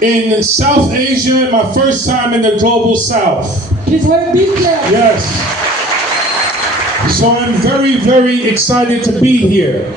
in South Asia, my first time in the global South. Please have a big clap. Yes. So I'm very, very excited to be here.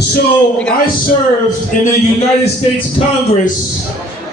So I served in the United States Congress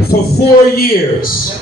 for 4 years.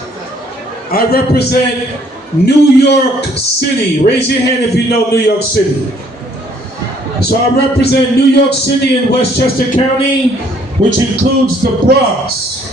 I represent New York City. Raise your hand if you know New York City. So I represent New York City and Westchester County, which includes the Bronx.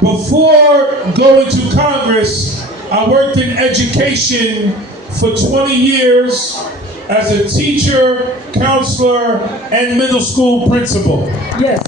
Before going to Congress, I worked in education for 20 years as a teacher, counselor, and middle school principal. Yes.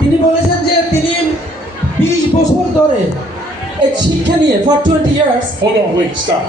তিনি বলেছেন যে তিনি 20 বছর ধরে এই শিক্ষা নিয়ে for 20 years. Hold on, wait, stop.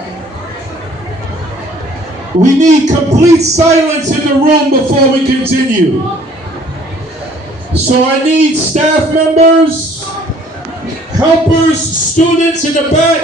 We need complete silence in the room before we continue. So I need staff members, helpers, students in the back.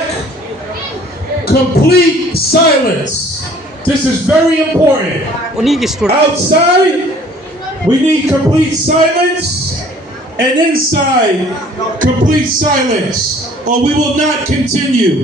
Complete silence. This is very important. Outside, we need complete silence, and inside, complete silence, or we will not continue.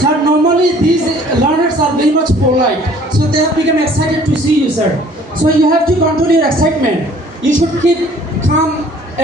Sir, normally these learners are very much polite, so they have become excited to see you, sir. So you have to control your excitement. You should keep calm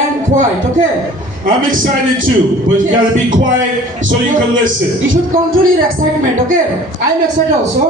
and quiet, okay? I'm excited too, but you gotta be quiet so you can listen. You should control your excitement, okay? I'm excited also.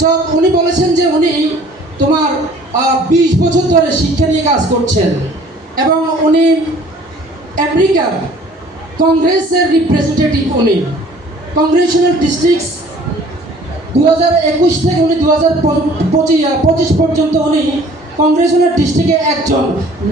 So উনি বলেছেন যে উনি তোমার 20 বছর ধরে শিক্ষা নিয়ে কাজ করছেন এবং উনি আমেরিকার কংগ্রেসের রিপ্রেজেন্টেটিভ উনি কংগ্রেশনাল ডিস্ট্রিক্টস 2021 থেকে উনি 2025 পর্যন্ত উনি কংগ্রেশনাল ডিস্ট্রিক্টে একজন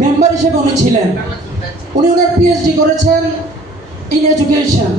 মেম্বার হিসেবে উনি ছিলেন উনি ওনার পিএইচডি করেছেন ইন এডুকেশন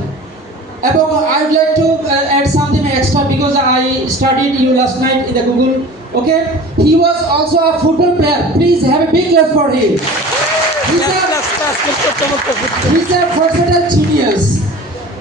এবং I would like to add something extra because I studied you last night in the Google okay he was also a football player please have a big class for him he's a versatile genius.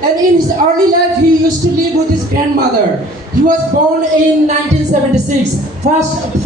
And in his early life, he used to live with his grandmother. He was born in 1976,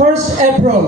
1st April.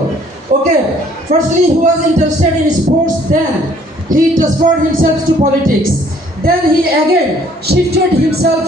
Okay, firstly, he was interested in sports then. He transferred himself to politics. Then he again shifted himself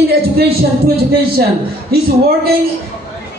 in education to education. He's working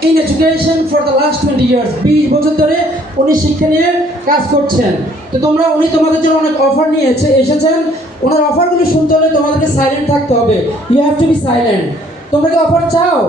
in education for the last 20 years. 20 বছর ধরে উনি শিক্ষা নিয়ে কাজ করছেন তো তোমরা উনি তোমাদের জন্য অনেক অফার নিয়ে এসেছেন ওনার অফারগুলো শুনতে হলে তোমাদেরকে সাইলেন্ট থাকতে হবে you have to be silent তোমরা কি অফার চাও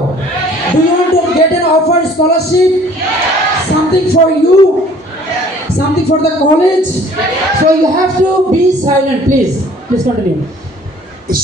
do you want to get an offer scholarship something for you something for the college so you have to be silent please continue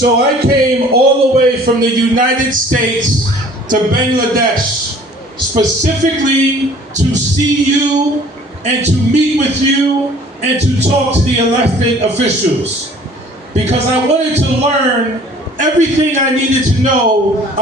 So I came all the way from the United States to Bangladesh specifically to see you and to meet with you and to talk to the elected officials because I wanted to learn everything I needed to know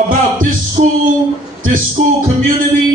about this school community,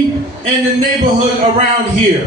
and the neighborhood around here.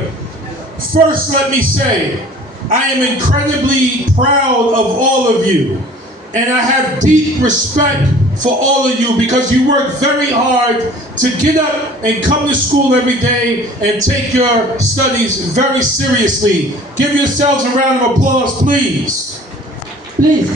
First, let me say, I am incredibly proud of all of you, and I have deep respect for all of you because you work very hard to get up and come to school every day and take your studies very seriously. Give yourselves a round of applause, please. Please.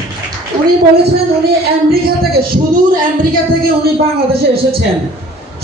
উনি বলেছেন উনি America থেকে সুদূর America থেকে উনি বাংলাদেশে এসেছেন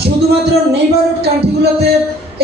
শুধুমাত্র নেইবারহুড কান্ট্রিগুলোতে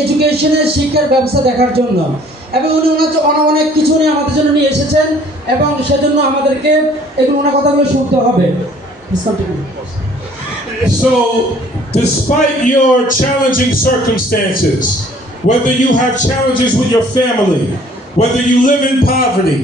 এডুকেশনের শিক্ষার ব্যবস্থা দেখার জন্য এবং উনি অনেক কিছু নিয়ে আমাদের জন্য নিয়ে এসেছেন এবং সেজন্য আমাদেরকে এগুলো ওনার কথাগুলো শুনতে হবে So, despite your challenging circumstances, whether you have challenges with your family, whether you live in poverty,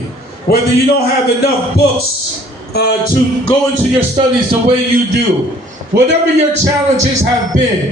whether you don't have enough books to go into your studies the way you do, whatever your challenges have been,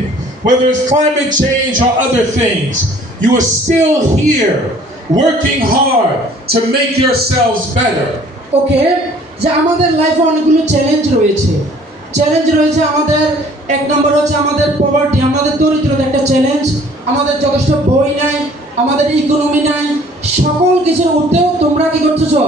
whether it's climate change or other things, you are still here working hard to make yourselves better. Okay, যে আমাদের লাইফে অনেকগুলো challenge রয়েছে আমাদের এক নম্বর হচ্ছে আমাদের poverty আমাদের দরিদ্রতা একটা চ্যালেঞ্জ আমাদের যথেষ্ট বই নাই আমাদের ইকোনমি নাই সকল কিছুর ঊর্ধ্বেও তোমরা কি করতেছো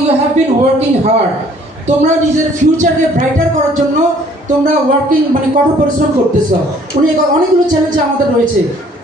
you have been working hard তোমরা নিজের ফিউচারকে ব্রাইটার করার জন্য তোমরা ওয়ার্কিং মানে কঠোর পরিশ্রম করতেছো। উনি অনেকগুলো চ্যালেঞ্জ আমাদের রয়েছে,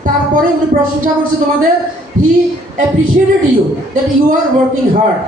তারপরে উনি প্রশংসা করছে তোমাদের। He appreciated you that you are working hard.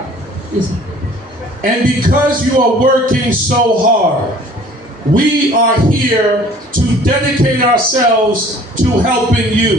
And because you are working so hard, we are here to dedicate ourselves to helping you.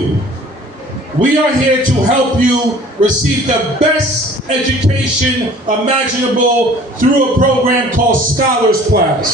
We are here to help you receive the best education imaginable through a program called Scholars Class.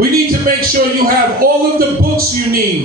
We need to make sure you have all of the books you need,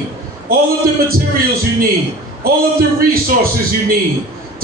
all of the materials you need, all of the resources you need,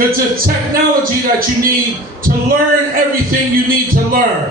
the technology that you need to learn everything you need to learn.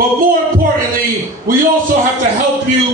But more importantly, we also have to help you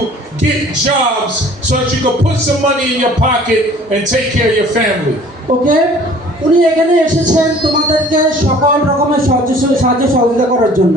get jobs so that you can put some money in your pocket and take care of your family. ওকে, উনি এখানে এসেছেন তোমাদেরকে সকল রকমের সাহায্য সহযোগিতা করার জন্য।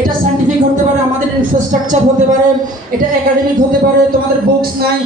এটা সায়েন্টিফিক হতে পারে, আমাদের ইনফ্রাস্ট্রাকচার হতে পারে, এটা একাডেমিক হতে পারে, তোমাদের বুকস নাই,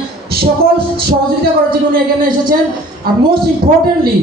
সকল সহযোগিতা করার জন্য উনি এখানে এসেছেন। আর most importantly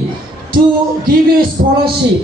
to give you scholarship,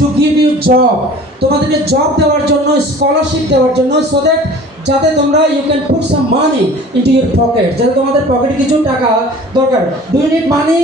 to give you job, তোমাদেরকে জব দেওয়ার জন্য, স্কলারশিপ দেওয়ার জন্য, সো দ্যাট যাতে তোমরা you can put some money into your pocket, যাতে তোমাদের পকেটে কিছু টাকা দরকার। Do you need money?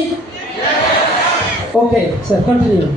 Okay, sir, continue.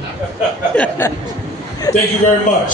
Thank you very much.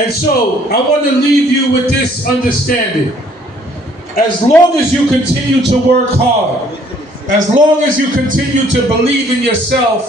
And so, I want to leave you with this understanding. As long as you continue to work hard, as long as you continue to believe in yourself,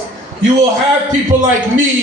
you will have people like me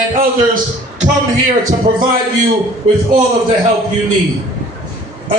and others come here to provide you with all of the help you need.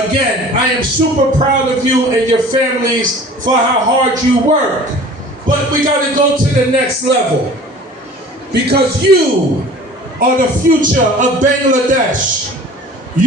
Again, I am super proud of you and your families for how hard you work. But we got to go to the next level, because you are the future of Bangladesh.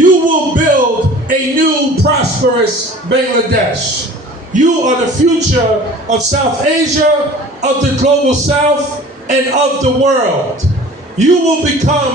You will build a new prosperous Bangladesh. You are the future of South Asia, of the global South, and of the world. You will become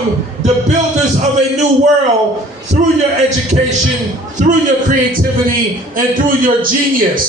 the builders of a new world through your education, through your creativity, and through your genius.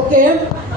Okay,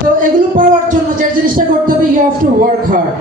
তো এগুলো পাওয়ার জন্য যে জিনিসটা করতে হবে, you have to work hard.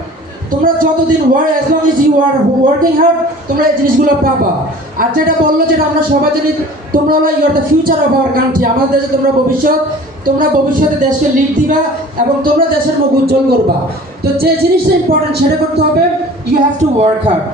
তোমরা যতদিন as long as you are working hard, তোমরা এই জিনিসগুলো পাবা। আর যেটা বললো, যেটা আমরা সবাই জানি, তোমরা হলো you are the future of our country. আমাদের দেশে তোমরা ভবিষ্যৎ, তোমরা ভবিষ্যতে দেশকে লিড দিবা এবং তোমরা দেশের মুখ উজ্জ্বল করবা। তো যে জিনিসটা ইম্পর্টেন্ট সেটা করতে হবে, you have to work hard.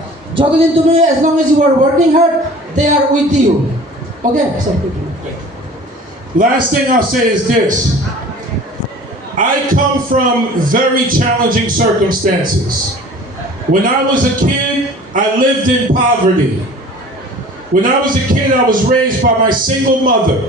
যতদিন তুমি as long as you are working hard, they are with you. Okay, last thing I'll say is this. I come from very challenging circumstances. When I was a kid, I lived in poverty. When I was a kid, I was raised by my single mother.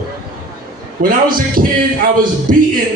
When I was a kid, I was beaten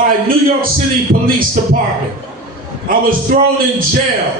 by New York City Police Department. I was thrown in jail.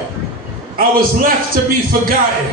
I was left to be forgotten.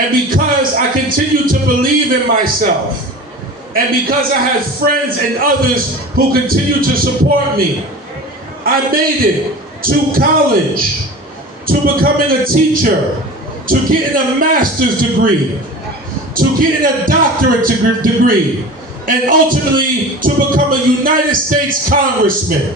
And because I continued to believe in myself, and because I had friends and others who continued to support me, I made it to college, to becoming a teacher, to getting a master's degree, to getting a doctorate degree, and ultimately to become a United States congressman.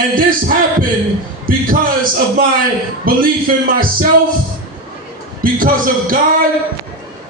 And this happened because of my belief in myself, because of God,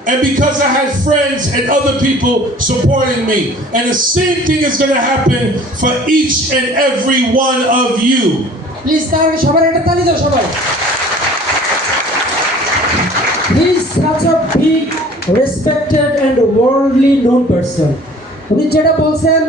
and because I had friends and other people supporting me. And the same thing is going to happen for each and every one of you. Please, he is such a big, respected and worldly known person. উনি যেটা বলছেন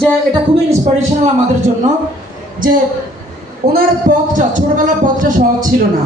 যে এটা খুবই inspirational আমাদের জন্য, যে ওনার পথটা, ছোটবেলার পথটা সহজ ছিল না।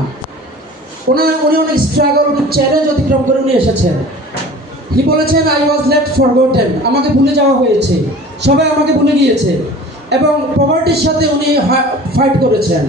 উনি অনেক স্ট্রাগল, চ্যালেঞ্জ অতিক্রম করে উনি এসেছেন। হি বলেছেন, আই ওয়াজ লেফট ফরগটেন, আমাকে ভুলে যাওয়া হয়েছে, সবাই আমাকে ভুলে গিয়েছে। এবং পভার্টির সাথে উনি ফাইট করেছেন।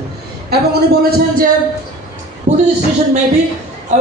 এবং উনি বলেছেন যে পুলিশ স্টেশন মেবি,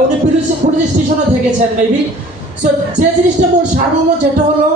উনি পুলিশ স্টেশনে থেকেছেন মেবি। সো যে জিনিসটা বল সারমর্ম যেটা হলো,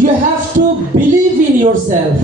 you have to believe in yourself,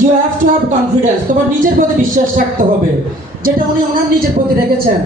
you have to have confidence, তোমার নিজের প্রতি বিশ্বাস রাখতে হবে, যেটা উনি ওনার নিজের প্রতি রেখেছেন।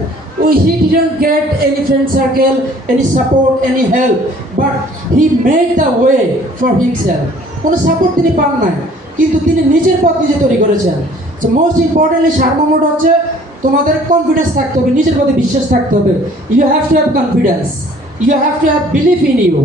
He didn't get any friend circle, any support, any help, but he made the way for himself. কোনো সাপোর্ট তিনি পান নাই, কিন্তু তিনি নিজের পথ নিজে তৈরি করেছেন। সো মোস্ট ইম্পর্টেন্টলি সারমর্মটা হচ্ছে তোমাদের কনফিডেন্স থাকতে হবে, নিজের প্রতি বিশ্বাস থাকতে হবে। You have to have confidence, you have to have believe in you.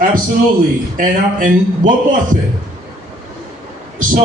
Absolutely. And one more thing. So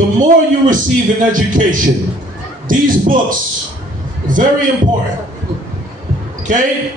the more you receive in education, these books, very important. Okay?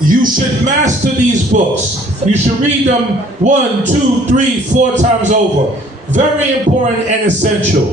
You should master these books. You should read them 1, 2, 3, 4 times over. Very important and essential.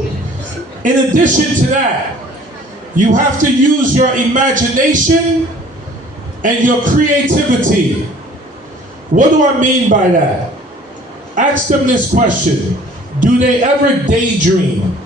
In addition to that, you have to use your imagination and your creativity. What do I mean by that? Ask them this question. Do they ever daydream?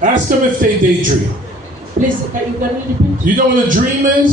Ask them if they daydream. Please, can you repeat? You know what a dream is?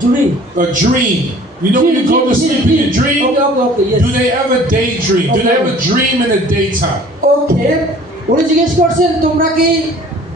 Dream. A dream. You know when you go to sleep and you dream? Okay, yes. Do they ever daydream? Do they ever dream in the daytime? Okay. উনি জিজ্ঞেস করছেন তোমরা কি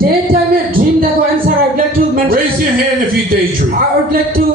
day টাইমে dream দেখো answer I would like to mention. Raise your hand if you daydream. I would like to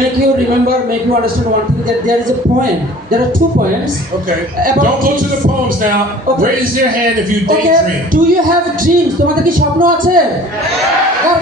make you remember, make you understand one thing, that there is a poem. There are 2 poems. Okay. Don't go to the poems now. Okay. Raise your hand if you daydream. Okay. Do you have dreams? তোমাদের কি স্বপ্ন আছে?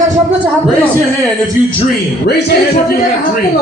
কার স্বপ্ন আছে? হাত তোলো। Raise your hand if you dream. Raise your hand if you have dreams.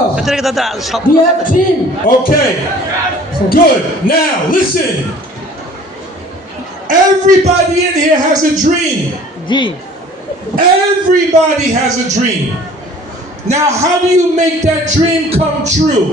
Do you have dream? Okay. Good. Now listen. Everybody in here has a dream. Everybody has a dream. Now, how do you make that dream come true?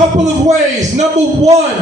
Couple of ways. Number 1,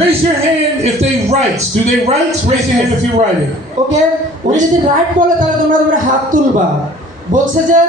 raise your hand if they write. Do they write? Raise your hand if you're writing. Okay. উনি যদি right বলে তাহলে তোমরা হাত তুলবা। বলছে যে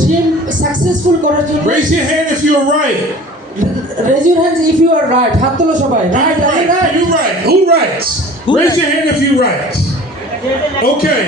dream successful করার জন্য Raise your hand if you're right. Raise your hands if you are right. হাত তোলো সবাই। Right. You right. Who writes? Raise your hand if you write. Okay.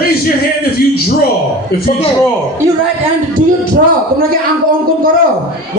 Raise your hand if you draw. If you draw. You write and do you draw? তোমরা কি অঙ্কন করো?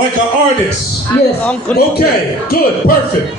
Like an artist. Yes. Okay. Good. Perfect.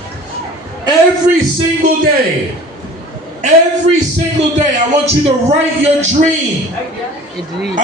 Every single day, I want you to write your dream.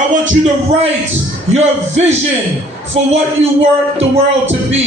I want you to write your vision for what you want the world to be.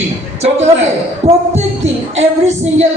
Okay. প্রত্যেকদিন every single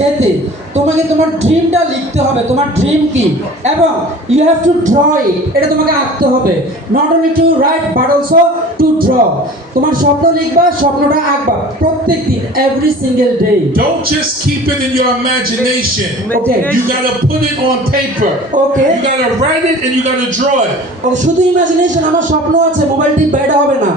day তোমাকে তোমার ড্রিমটা লিখতে হবে। তোমার dream কি? এবং you have to draw it. এটা তোমাকে আঁকতে হবে। Not only to write but also to draw. তোমার স্বপ্ন লিখবা, স্বপ্নটা আঁকবা প্রত্যেকদিন every single day. Don't just keep it in your imagination. Okay. You gotta put it on paper. Okay. You gotta write it and you gotta draw it. শুধু imagination আমার স্বপ্ন আছে mobile টিপ এটা হবে না।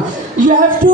You have to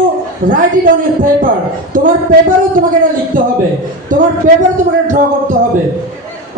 write it on your paper. তোমার পেপারও তোমাকে এটা লিখতে হবে। তোমার পেপার তোমাকে ড্র করতে হবে।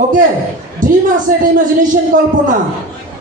ওকে? ড্রিম আছে এটা ইমাজিনেশন কল্পনা।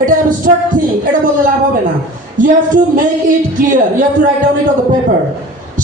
এটা অ্যাবস্ট্রাক্ট থিং। এটা বললে লাভ হবে না। You have to make it clear. You have to write down it on the paper.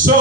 So,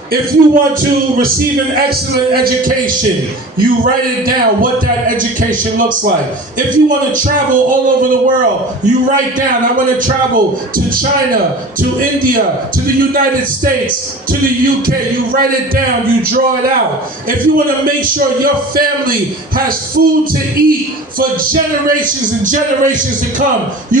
if you want to receive an excellent education, you write it down what that education looks like. If you want to travel all over the world, you write down, I want to travel to China, to India, to the United States, to the UK. You write it down, you draw it out. If you want to make sure your family has food to eat for generations and generations to come, you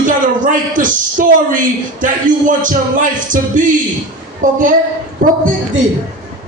got to write the story that you want your life to be. ওকে, প্রত্যেকদিন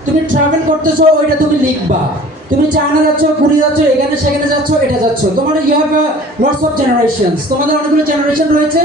তুমি travel করতেছো ওইটা তুমি লিখবা। তুমি China যাচ্ছ, ঘুরে যাচ্ছ, এখানে সেখানে যাচ্ছ, এটা যাচ্ছ। তোমার you have lots of generations. তোমাদের অনেকগুলো জেনারেশন রয়েছে।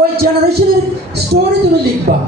ওই জেনারেশনের স্টোরি তুমি লিখবা।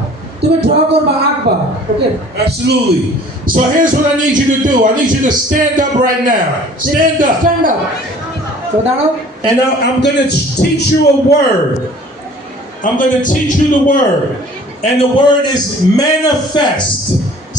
তুমি ড্র করবা, আঁকবা। ওকে? Absolutely. So here's what I need you to do. I need you to stand up right now. Stand up. Stand up. So দাঁড়াও। And I'm going to teach you a word. I'm going to teach you the word. And the word is manifest.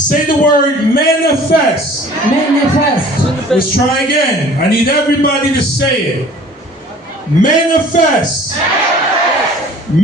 Say the word manifest. Manifest. Let's try again. I need everybody to say it. Manifest.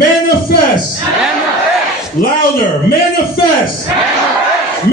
Manifest. Louder. Manifest.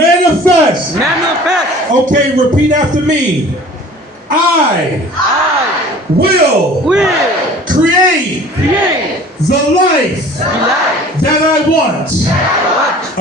Manifest. Manifest. Okay, repeat after me. I will create the life that I want.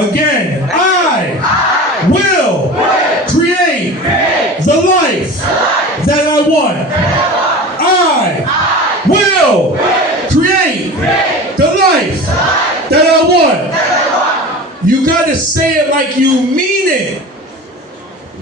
Again, I will create the life that I want. I will create the life that I want. You got to say it like you mean it.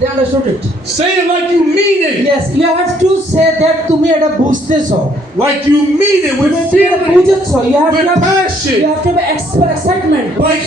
They understood it. Say it like you mean it. Yes, you have to say that তুমি এটা বুঝতেছো. Like you mean it with feeling. বুঝছো. You have with to have passion. You have to have excitement. Like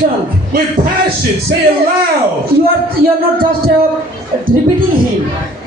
with passion. Say it loud. You are not just repeating him.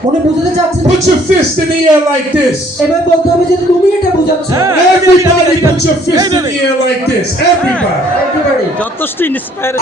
মনে বুঝাতে চাচ্ছেন. Put your fist in the air like this. এবার বলতে হবে যে তুমি এটা বুঝাচ্ছো. Everybody put your fist in the air like this. Everybody. যথেষ্ট inspire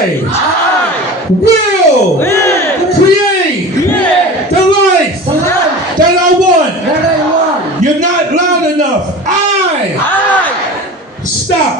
I will create the life that I want. You're not loud enough. Stop.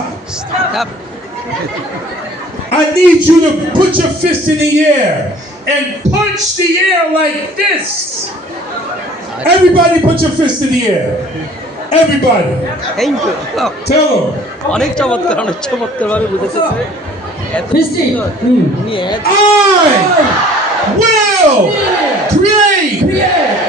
I need you to put your fist in the air and punch the air like this. Everybody put your fist in the air. Everybody. Thank you Tell them. অনেক চমৎকার ভাবে বুঝেছে Christy. উনি I will create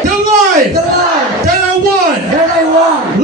the life that I want.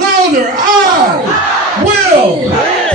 Louder. I will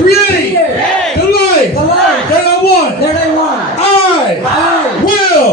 create the life that I want. I will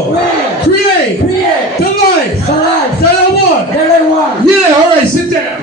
create the life that I want. Yeah, all right, sit down.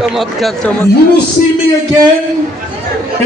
চমৎকার You will see me again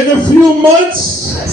in a few months.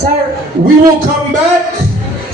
Sir, We will come back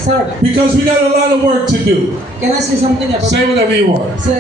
sir, because we got a lot of work to do. can I say something about Say whatever you want. Sir,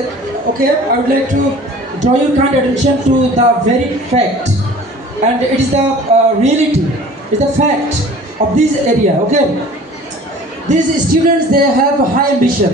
okay, I would like to draw your kind attention to the very fact, and it is the reality, it's the fact of this area, okay? These students, they have high ambition.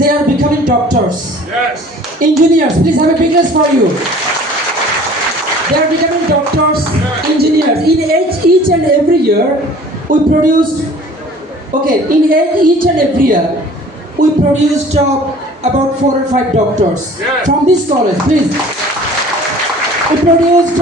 They are becoming doctors, Yes. engineers. Please have a big applause for you. They are becoming doctors, engineers. In each and every year, we produced, each and every year, we produced about 4 or 5 doctors from this college, please. We produced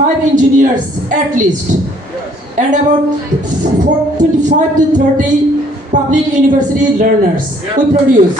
5 engineers at least, and about 25 to 30 public university learners we produce.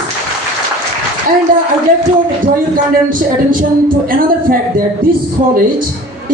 And I would like to draw your kind attention to another fact that this college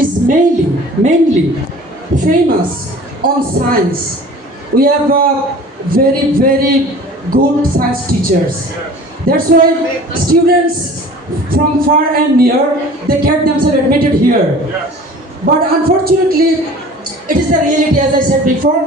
is mainly famous on science. We have very good science teachers. That's why students from far and near, they get themselves admitted here. But unfortunately, it is the reality, as I said before.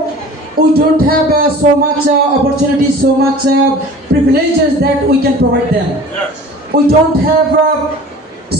We don't have so much opportunities, so much privileges that we can provide them. We don't have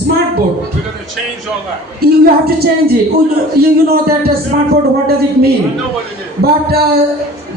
smart board. We're going to change all that. You have to change it. You know that smart board, what does it mean? I know what it is. But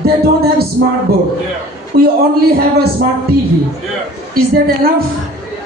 they don't have smart board. Yeah. We only have a smart TV. Yeah. Is that enough?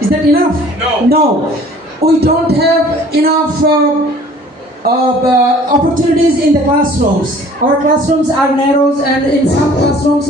Is that enough? No. No. We don't have enough opportunities in the classrooms. Our classrooms are narrow, and in some classrooms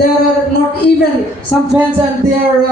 there are not even some fans, and they are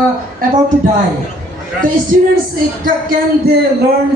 about to die. The students can they learn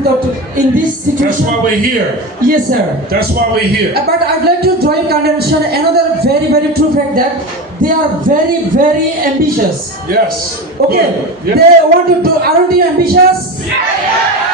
in this situation? That's why we're here. Yes, sir. That's why we're here. But I'd like to draw your attention another very true fact that they are very ambitious. Yes. Okay. Good. Yeah. They want to do. Aren't you ambitious?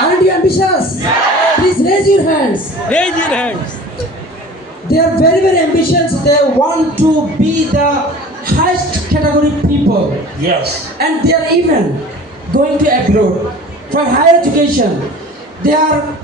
Aren't you ambitious? Please raise your hands. Raise your hands. They are very ambitious. They want to be the highest category people, Yes. and they are even going to abroad for higher education. They are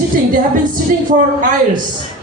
sitting. They have been sitting for IELTS,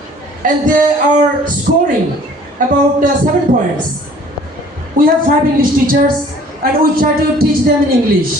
and they are scoring about 7 points. We have 5 English teachers, and we try to teach them in English.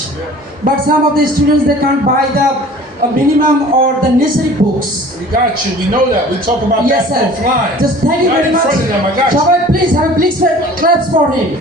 But some of the students, they can't buy the minimum or the necessary books. We got you. We know that. We talk about Yes, that sir. offline. Just thank you Right very in much. front of them. I got you. Shall I please have a big claps for him?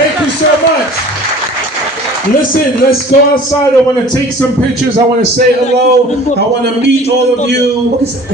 Thank you so much. Listen, let's go outside. I want to take some pictures. I want to say hello. I want to meet all of you.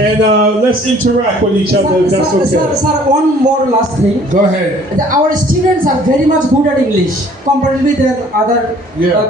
And let's interact with each other if that's okay. Sir, one more last thing. Go ahead. Our students are very much good at English comparatively than other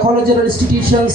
colleges or institutions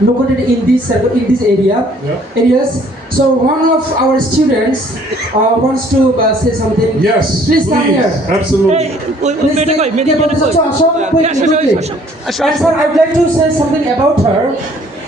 located in this areas. So one of our students wants to say something. Yes, Please come here. Absolutely. And sir, I'd like to say something about her.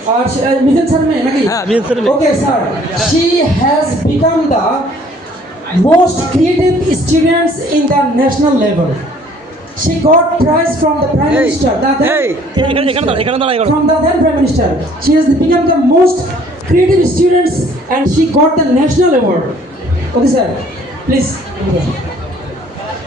Mithun sir mein naki? হ্যাঁ মিল sir Okay, sir. She has become the most creative students in the national level. She got prize from the Prime Hey, Minister. The then hey, Prime এখানে Minister. দাঁড়া, এখানে দাঁড়া। From the then Prime Minister. She has become the most creative students and she got the national award. Okay, sir. Please.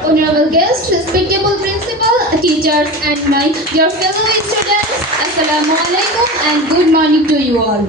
Honorable guests, respectable principal, teachers, and my dear fellow students, Assalamu alaikum and good morning to you all.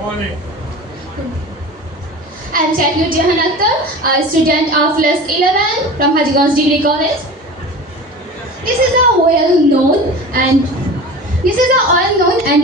Morning. I'm Shakir Jahan Akhtar, a student of class 11 from Hajiganj Degree College. This is a well-known and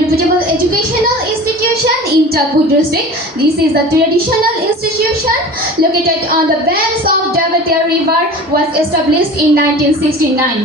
reputable educational institution in Chatpur district. This is a traditional institution located on the banks of Davatia River, was established in 1969.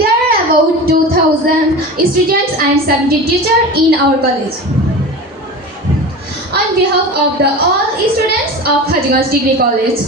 There are about 2,000 students and 70 teachers in our college. On behalf of all students of Hajiganj Degree College,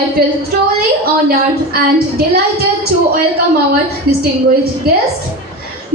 I feel truly honored and delighted to welcome our distinguished guest,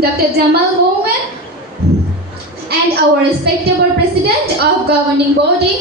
Dr.Jamal Bowman, and our respectable President of Governing Body,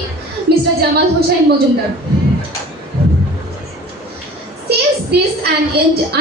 Mr. Jamal Hussain Mojumdar. Since this is an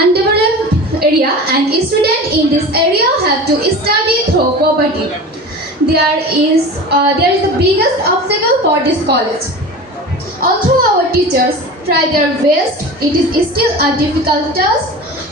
undeveloped area and students in this area have to study through poverty, there is the biggest obstacle for this college. Although our teachers try their best, it is still a difficult task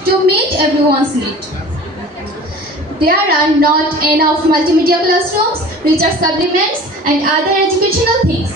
to meet everyone's need. There are not enough multimedia classrooms, research supplements, and other educational things.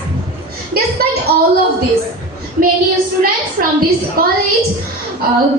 Despite all of this, many students from this college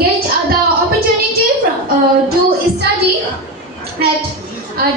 get the opportunity to study at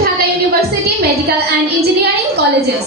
Dhaka University Medical and Engineering colleges.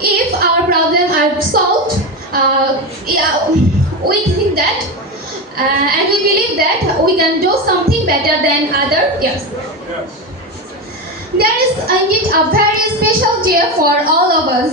If our problems are solved, we think that and we believe that we can do something better than other years. There is indeed a very special day for all of us.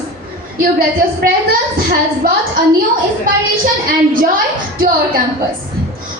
Your gracious presence has brought a new inspiration and joy to our campus.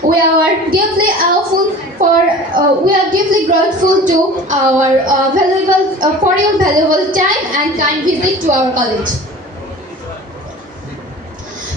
We are deeply grateful to our for your valuable time and kind visit to our college.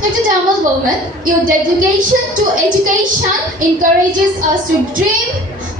Dr. Jamal Bowman, your dedication to education encourages us to dream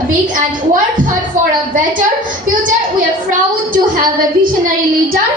big and work hard for a better future. We are proud to have a visionary leader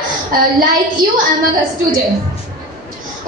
like you among us today.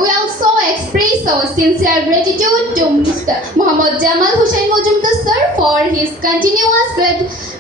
We also express our sincere gratitude to Mr. Muhammad Jamal Hussain Mojumdar sir for his continuous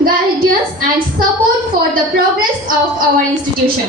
guidance and support for the progress of our institution.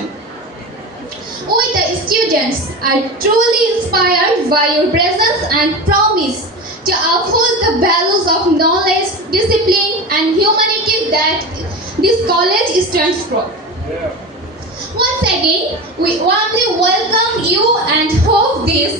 We, the students, are truly inspired by your presence and promise to uphold the values of knowledge, discipline, and humanity that this college stands for. Once again, we warmly welcome you and hope this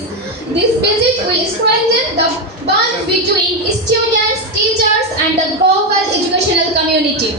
visit will strengthen the bond between students, teachers, and the global educational community.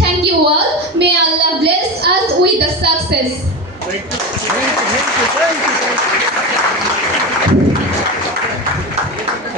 Thank you all. May Allah bless us with the success.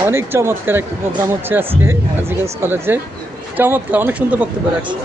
অনেক চমৎকার একটা programme হচ্ছে আজকে হাজিগঞ্জ কলেজে। চমৎকার, অনেক সুন্দর বক্তব্য রাখছে।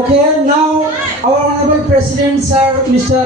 Okay, now our honorable president sir Mr.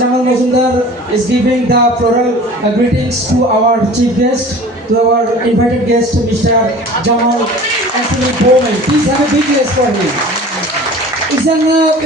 Jamal Mojumdar is giving the floral greetings to our chief guest, to our invited guest Mr. Jamal Bowman. Please have a big yes for him.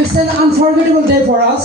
It's an unforgettable day for us,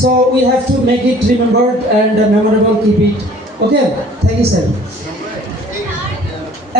so we have to make it remembered and memorable. Keep it. Okay, thank you, sir.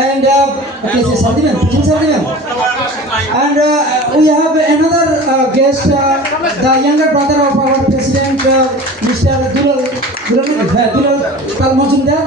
And okay, and we have another guest, the younger brother of our president, Mr. Dulal Mojumdar.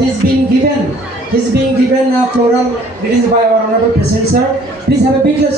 He's being given a floral greetings by our honorable president, sir. Please have a big yes.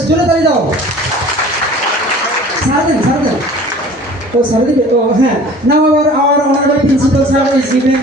Now our honorable principal sir is given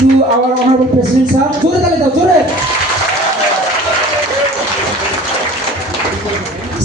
to our honorable president sir.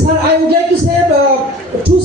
Sir, I would like to say 2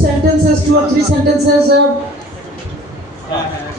or 3 sentences.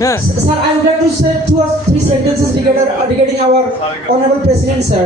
হ্যাঁ Sir, I would like to say 2 or 3 sentences regarding our honorable president, sir.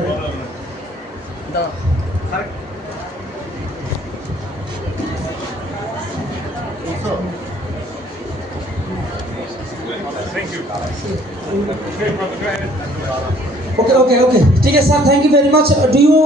Okay. ठीक है, sir. Thank you very much. Do you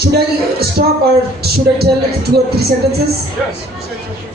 should I stop or should I tell 2 or 3 sentences? Yes.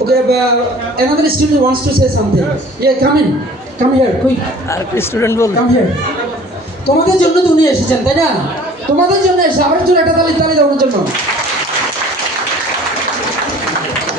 Okay, another student wants to say something. Yeah, come here, quick. আর কি student ball Come here. তোমাদের জন্য তো উনি এসেছেন, তাই না? তোমাদের জন্য এসে আমার জন্য একটা তালি দেওয়ার জন্য।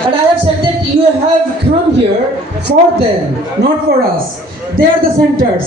And I have said that you have come here for them, not for us. They are the centers.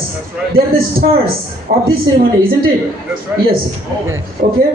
They are the stars of this ceremony, isn't it? That's right. Yes. Oh. Okay.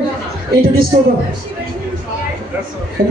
Introduce to the.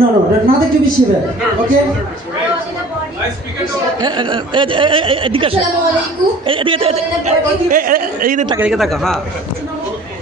No, nothing to be shivered. Okay. I speak it এদিকে আসো Assalamualaikum. এদিকে টাকা এদিকে টাকা হ্যাঁ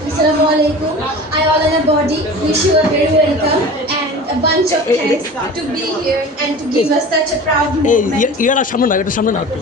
Assalamualaikum. I all in a body wish you a very welcome and a bunch of thanks to be here and to give us such a proud এই moment. ইয়ারা সামনে না এটা সামনে না একটু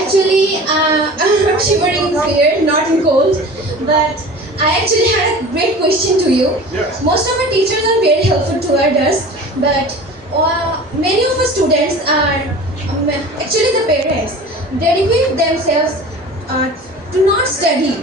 Actually, I'm shivering in fear, not in cold, but I actually had a great question to you. Yes. Most of our teachers are very helpful toward us, but many of our students are actually the parents. They equip themselves to not study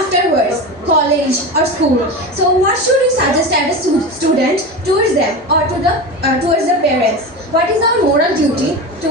afterwards, college or school. So, what should we suggest as a student towards them or towards the parents? What is our moral duty to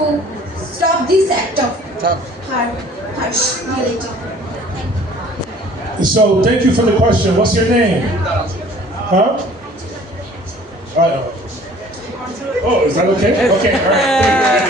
stop this act of harsh reality? So, thank you for the question. What's your name? Huh? Oh, is that okay? Okay, all right.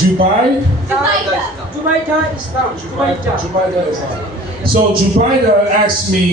Jubai? Jubaida is on. So Jubaida asked me,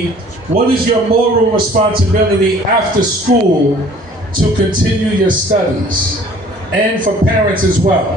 what is your moral responsibility after school to continue your studies? And for parents as well.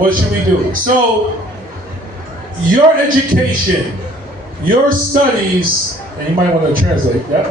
What should we do? So, your education, your studies, and you might want to translate that.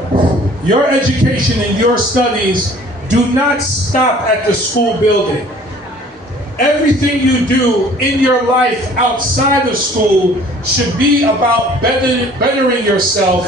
Your education and your studies do not stop at the school building. Everything you do in your life outside of school should be about bettering yourself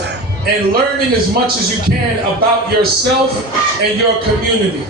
and learning as much as you can about yourself and your community.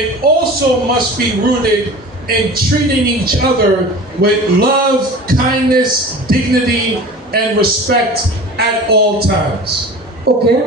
It also must be rooted in treating each other with love, kindness, dignity, and respect at all times. Okay.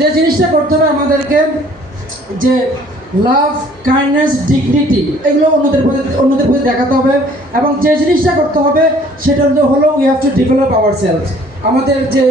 যে জিনিসটা করতে হবে আমাদেরকে যে লাভ kindness dignity এগুলো অন্যদের প্রতি দেখাতে হবে এবং যে জিনিসটা করতে হবে সেটা হলো we have to develop our self আমাদের যে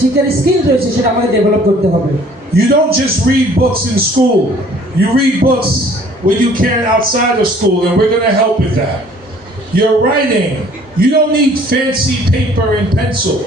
শিক্ষার স্কিল রয়েছে সেটা আমাদের ডেভেলপ করতে হবে You don't just read books in school. You read books when you can outside of school, and we're going to help with that. You're writing. You don't need fancy paper and pencil.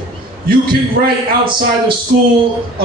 You can write outside of school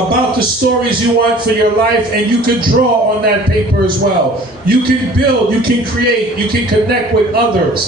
about the stories you want for your life, and you can draw on that paper as well. You can build, you can create, you can connect with others.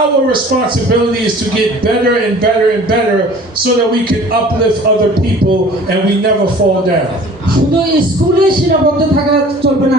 Our responsibility is to get better and better and better so that we can uplift other people and we never fall down. শুধু স্কুলে সীমাবদ্ধ থাকা চলবে না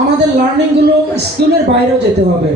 আমাদের লার্নিংগুলো স্কুলের বাইরেও যেতে হবে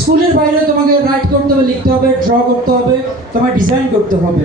স্কুলের বাইরে তোমাকে রাইট করতে হবে লিখতে হবে ড্র করতে হবে তোমাকে ডিজাইন করতে হবে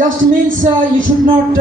just means you should not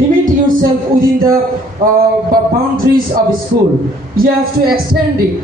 limit yourself within the boundaries of school. You have to extend it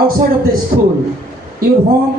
outside of the school. Your home,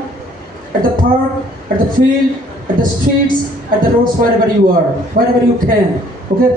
at the park, at the field, at the streets, at the roads, wherever you are, wherever you can. Okay?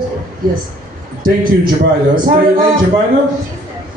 Yes. Thank you, Jubaida. Sir, Say your name, Jubaida?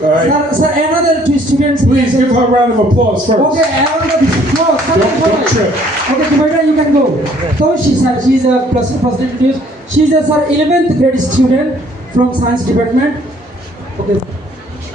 All right. Sir, another 2 students. Please give her a round of applause first. Okay, another applause. Don't trip. Okay, Jubaida, you can go. So she's a president. She's a 11th grade student from science department. Okay.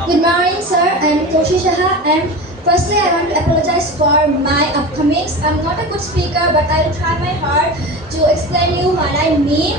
Good morning, sir. I'm Toshi Shaha, and firstly, I want to apologize for my upcomings. I'm not a good speaker, but I'll try my hard to explain you what I mean.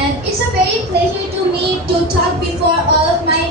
And it's a very pleasure to me to talk before all of my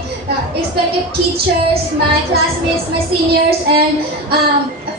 respected teachers, my classmates, my seniors, and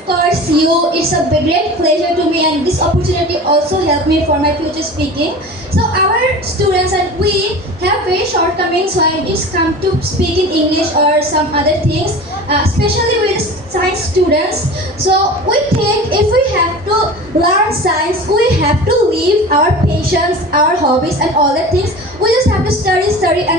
course, you. It's a great pleasure to me, and this opportunity also helped me for my future speaking. So our students and we have very shortcomings when it's come to speaking English or some other things, especially with science students. So we think if we have to learn science, we have to leave our passions, our hobbies, and all the things. We just have to study, and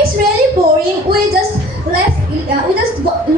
it's really boring. We just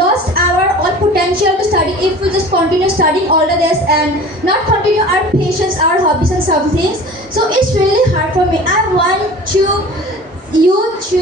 lost our all potential to study if we just continue studying all the days and not continue our passions, our hobbies, and some things. So it's really hard for me. I want you to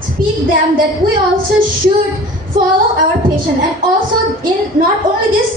speak them that we also should follow our passion, and also in not only this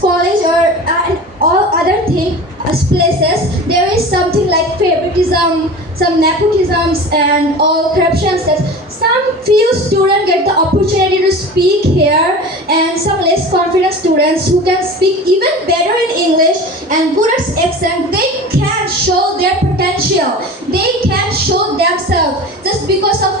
college or in all other places, there is something like favoritism, some nepotisms, and all corruptions that some few students get the opportunity to speak here, and some less confident students who can speak even better in English and good at accent, they can show their potential. They can show themselves just because of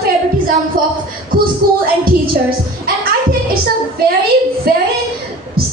favoritism of school and teachers. And I think it's a very, very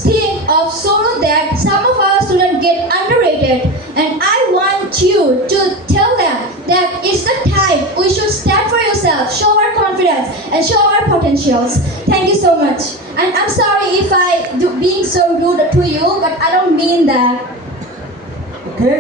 thing of sorrow that some of our students get underrated, and I want you to tell them that it's the time we should stand for yourself, show our confidence, and show our potentials. Thank you so much, and I'm sorry if I do being so rude to you, but I don't mean that. Okay,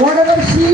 whatever she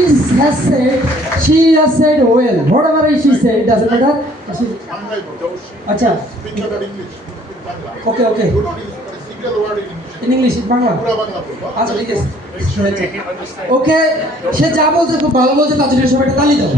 has said well. Whatever she said, doesn't matter. Acha. Okay. In English, in Bangla. Acha, ঠিক আছে. Okay, সে যা বলছে খুব ভালো বলছে, তার জন্য সবাই একটা তালি দাও।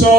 So,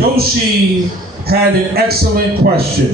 Doshi had an excellent question.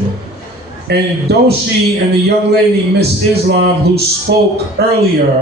And Doshi and the young lady, Miss Islam, who spoke earlier,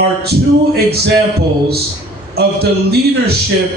are two examples of the leadership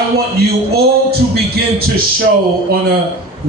I want you all to begin to show on a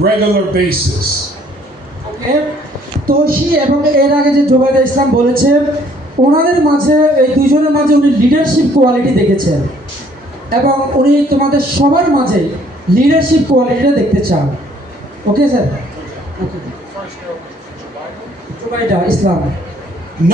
regular basis. Okay, Doshi এবং এর আগে যে জুবাইদা ইসলাম বলেছে, ওনাদের মাঝে এই দুইজনের মাঝে উনি লিডারশিপ কোয়ালিটি দেখেছেন, এবং উনি তোমাদের সবার মাঝে লিডারশিপ কোয়ালিটিটা দেখতে চান। Okay sir?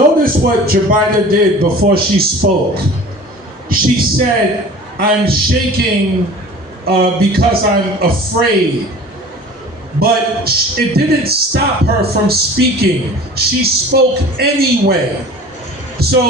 Notice what Jubaida did before she spoke. She said, I'm shaking because I'm afraid. But it didn't stop her from speaking. She spoke anyway. So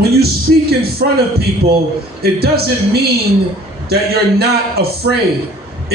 when you speak in front of people, it doesn't mean that you're not afraid.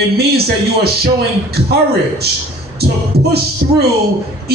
It means that you are showing courage to push through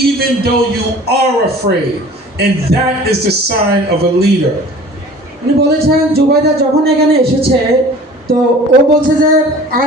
even though you are afraid, and that is the sign of a leader. উনি বলেছেন জুবাইদা যখন এখানে এসেছে, তো ও বলছে যে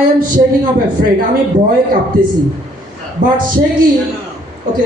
I am shaking of afraid, আমি ভয়ে কাঁপতেছি, বাট সে কি ওকে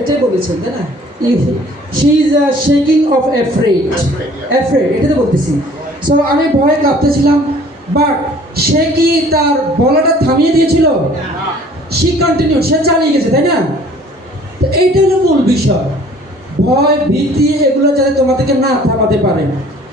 এটাই বলেছেন তাই না, she is shaking of afraid, এটাই তো বলতেছি। সো আমি ভয়ে কাঁপতেছিলাম, বাট সে কি তার বলাটা থামিয়ে দিয়েছিল? সে কন্টিনিউ, সে চালিয়ে গেছে, তাই না? তো এইটা হলো মূল বিষয়, ভয় ভীতি এগুলো যাতে তোমাদেরকে না থামাতে পারে,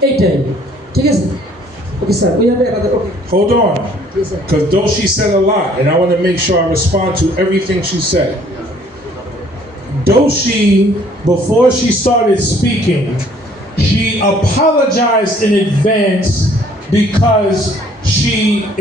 এইটাই। ঠিক আছে? Okay, sir. We have another. Okay. Hold on, because Doshi said a lot, and I want to make sure I respond to everything she said. Doshi, before she started speaking, she apologized in advance because she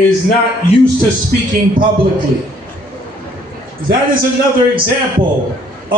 is not used to speaking publicly. That is another example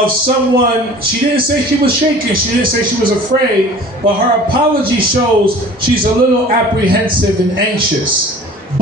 of someone, she didn't say she was shaking, she didn't say she was afraid, but her apology shows she's a little apprehensive and anxious.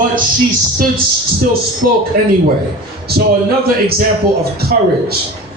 But she still spoke anyway. So another example of courage.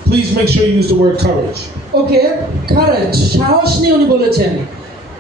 Please make sure you use the word courage. Okay, courage, সাহস নিয়ে উনি বলেছেন।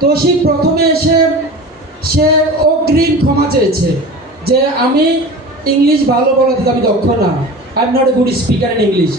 তো সে প্রথমে এসে সে অগ্রিম ক্ষমা চেয়েছে যে আমি ইংলিশ ভালো বলাতে আমি দক্ষ না, I am not a good speaker in English.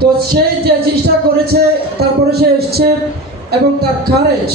তো সে যে জিনিসটা করেছে, তারপরে সে এসছে এবং তার কারেজ,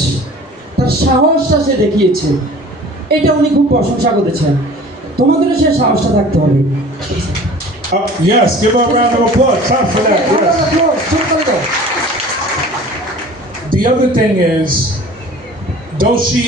তার সাহসটা সে দেখিয়েছে, এটা উনি খুব প্রশংসা করেছেন। তোমাদেরও সে সাহসটা থাকতে হবে। Yes, give her a round of applause. Time for that. Yes. The other thing is, Doshi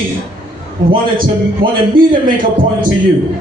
wanted me to make a point to you,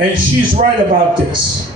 and she's right about this.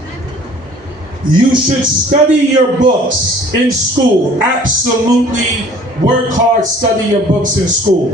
You should study your books in school. Absolutely work hard, study your books in school.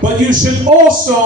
But you should also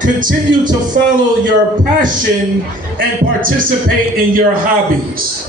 continue to follow your passion and participate in your hobbies.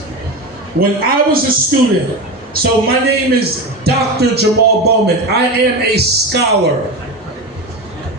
When I was a student, so my name is Dr. Jamal Bowman. I am a scholar.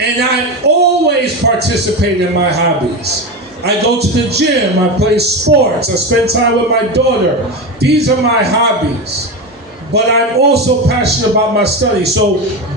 And I always participate in my hobbies. I go to the gym, I play sports, I spend time with my daughter. These are my hobbies. But I'm also passionate about my studies. So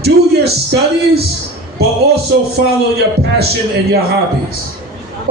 do your studies, but also follow your passion and your hobbies.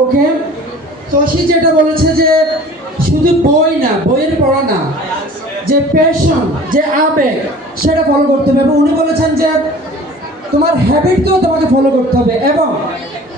Okay? তো সে যেটা বলেছে যে শুধু বই না, বইয়ের পড়া না, যে প্যাশন, যে আবেগ সেটা ফলো করতে হবে। এবং উনি বলেছেন যে তোমার হ্যাবিটকেও তোমাকে ফলো করতে হবে এবং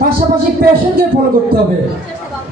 পাশাপাশি প্যাশনকে ফলো করতে হবে।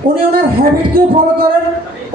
উনি ওনার হ্যাবিটকেও ফলো করেন,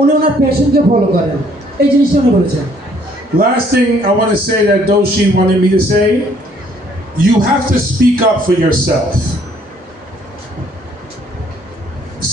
উনি ওনার প্যাশনকে ফলো করেন, এই জিনিসটা উনি বলেছেন। Last thing I want to say that Doshi wanted me to say, you have to speak up for yourself.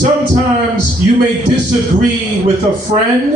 Sometimes you may disagree with a friend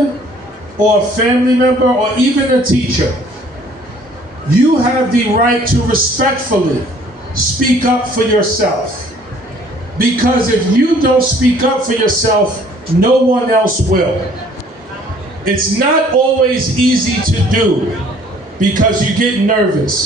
or a family member or even a teacher. You have the right to respectfully speak up for yourself. Because if you don't speak up for yourself, no one else will. It's not always easy to do because you get nervous.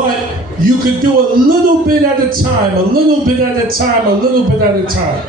But you could do a little bit at a time, a little bit at a time, a little bit at a time.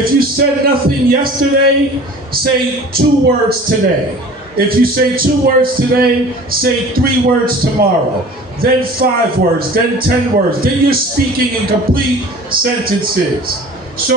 If you said nothing yesterday, say 2 words today. If you say 2 words today, say 3 words tomorrow. Then 5 words, then 10 words. Then you're speaking in complete sentences. So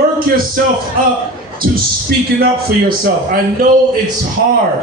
work yourself up to speaking up for yourself. I know it's hard,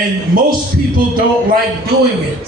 and most people don't like doing it.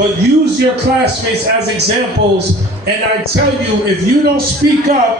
But use your classmates as examples, and I tell you, if you don't speak up,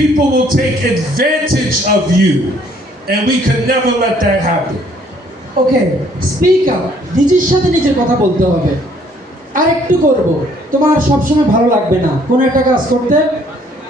people will take advantage of you, and we can never let that happen. Okay, speak up, নিজের সাথে নিজের কথা বলতে হবে। আর একটু করব, তোমার সবসময় ভালো লাগবে না কোনো একটা কাজ করতে,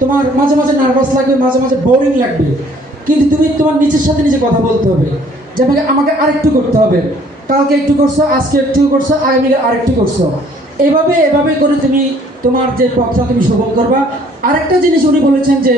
তোমার মাঝে মাঝে নার্ভাস লাগবে, মাঝে মাঝে বোরিং লাগবে, কিন্তু তুমি তোমার নিজের সাথে নিজে কথা বলতে হবে যে আমাকে আরেকটু করতে হবে। কালকে একটু করছো, আজকে একটু করছো, আগামীকাল আরেকটু করছো, এভাবে করে তুমি তোমার যে পথটা তুমি সফল করবা। আরেকটা জিনিস উনি বলেছেন যে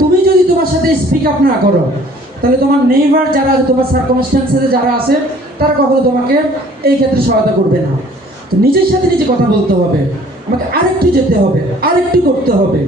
তুমি যদি তোমার সাথে স্পিক আপ না করো, তাহলে তোমার নেইবার যারা আছে, তোমার সার্কামস্ট্যান্সে যারা আছে, তারা কখনো তোমাকে এই ক্ষেত্রে সহায়তা করবে না। তো নিজের সাথে নিজে কথা বলতে হবে, আমাকে আরেকটু যেতে হবে, আরেকটু করতে হবে,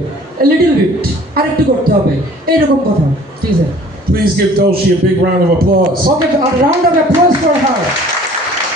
লিটল বিট, আরেকটু করতে হবে, এইরকম কথা। ঠিক আছে, Please give Doshi a big round of applause. Okay, a round of applause for her.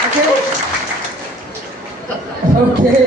Okay. Okay.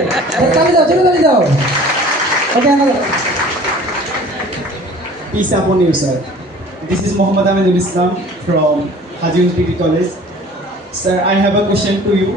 Tali dao. Okay, another. Peace upon you, sir. This is Muhammad Aminul Islam from Haji Degree College. Sir, I have a question to you.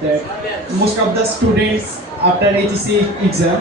That most of the students after HEC exam,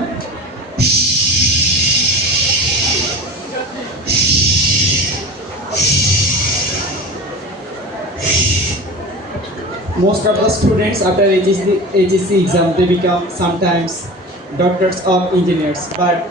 most of the students after HEC exam, they become sometimes doctors or engineers, but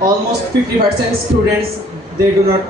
almost 50% students, they do not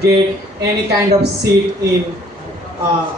get any kind of seat in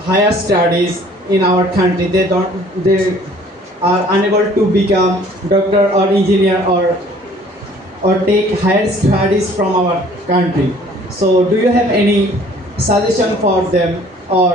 higher studies in our country. They are unable to become doctor or engineer or take higher studies from our country. So do you have any suggestion for them, or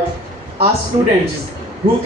our students who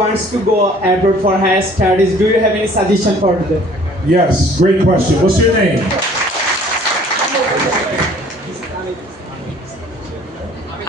wants to go abroad for higher studies, do you have any suggestion for them? Yes, great question. What's your name?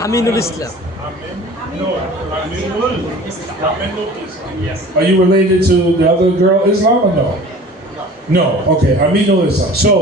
Aminul Islam. Are you related to the other girl, Islam, or no? No. Okay, Aminul Islam. So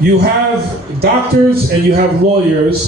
you have doctors and you have lawyers,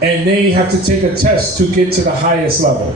and they have to take a test to get to the highest level.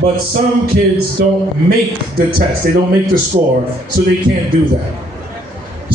But some kids don't make the test, they don't make the score, so they can't do that.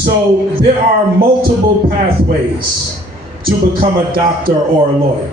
So there are multiple pathways to become a doctor or a lawyer.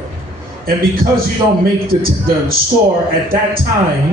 And because you don't make the score at that time,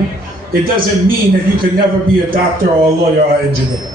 it doesn't mean that you can never be a doctor or a lawyer or engineer.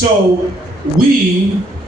So we,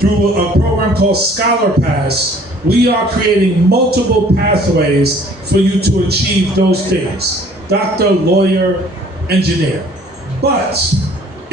through a program called Scholar Pass, we are creating multiple pathways for you to achieve those things. Doctor, lawyer, engineer. But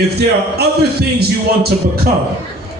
if there are other things you want to become,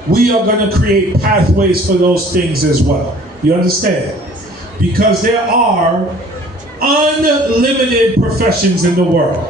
we are going to create pathways for those things as well. You understand? Because there are unlimited professions in the world.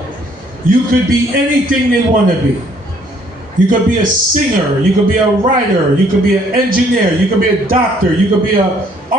You could be anything they want to be. You could be a singer, you could be a writer, you could be an engineer, you could be a doctor, you could be an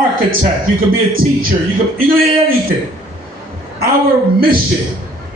architect, you could be a teacher, you could be anything. Our mission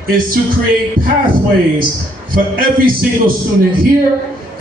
is to create pathways for every single student here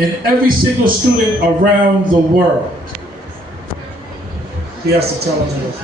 and every single student around the world. He has to tell them this.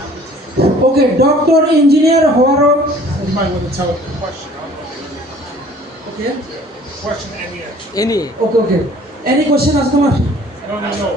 Okay, doctor, engineer, horror. You might want to tell them the question. Okay. Question any answer. Any. Okay. Any question আছে তোমার? No.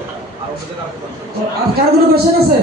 আর কার কোনো question আছে?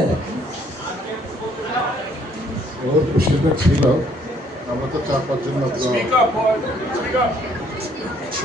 ওর কোশ্চেনটা ছিল আমরা তো 4-5 জন মাত্র Speak up, boy. Speak up.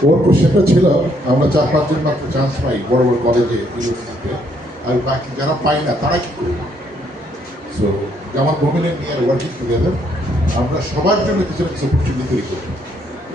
ওর কোশ্চেনটা ছিল আমরা 4-5 জন মাত্র চান্স পাই বড় বড় কলেজে ইউনিভার্সিটিতে আর বাকি যারা পাই না তারা কি করবে সো জামাল বোমেনের নিয়ে ওয়ার্কিং টুগেদার আমরা সবার জন্য কিছু না কিছু অপরচুনিটি তৈরি করি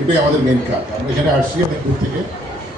এটাই আমাদের মেন কাজ আমরা এখানে আসছি অনেক দূর থেকে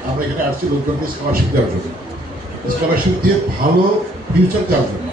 আমরা এখানে আসছি লোকজনকে স্কলারশিপ দেওয়ার জন্য স্কলারশিপ দিয়ে ভালো ফিউচার দেওয়ার জন্য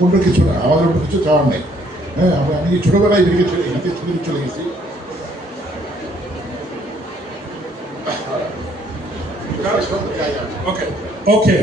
কোনো কিছু না আমাদের অন্য কিছু চাওয়ার নেই হ্যাঁ আমি ছোটোবেলায় এদিকে চলে গেছি Okay.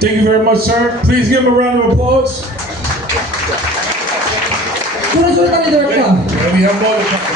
Thank you very much, sir. Please give him a round of applause. জোরে তালি দাও একটা। And we have more to come.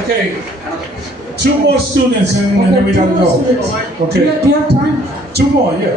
Okay. 2 more students and then we gotta go. Okay. Do you have time? 2 more, yeah.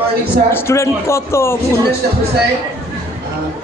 Morning, sir. Student কত Mr. Hussain,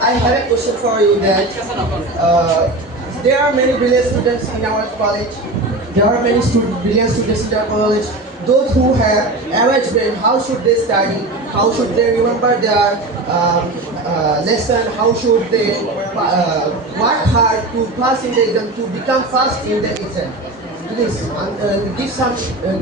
I have a question for you that there are many brilliant students in our college. There are many brilliant students in our college. Those who have average brain, how should they study? How should they remember their lesson? How should they work hard to pass in the exam, to become fast in the exam? Please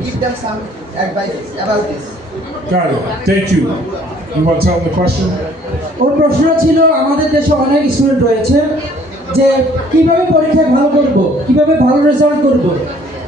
give them some advice about this. Got it. Thank you. You want to tell them the question? ওর প্রশ্ন ছিল আমাদের দেশে অনেক student রয়েছে যে কিভাবে পরীক্ষায় ভালো করব, কিভাবে ভালো রেজাল্ট করব,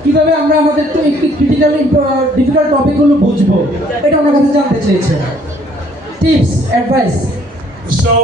কিভাবে আমরা আমাদের তো ক্রিটিক্যাল ডিফিকাল্ট টপিকগুলো বুঝবো, এটা ওনার কাছে জানতে চেয়েছে। Tips, advice. So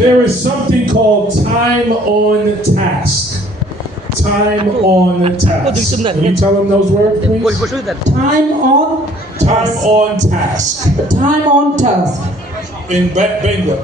there is something called time on task. Time on task. Can you tell them those words, please? Time on task. Time on task. In Bangla.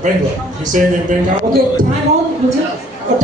You saying in Bengal? Okay, time on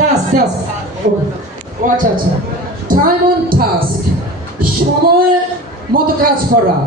task. আচ্ছা। Time on task. সময় মতো কাজ করা,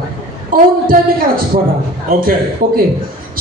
on time কাজ করা। Okay.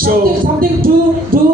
So something to do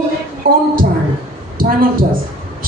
on time. Time on task.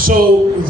So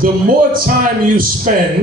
the more time you spend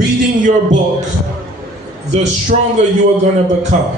reading your book, the stronger you are going to become.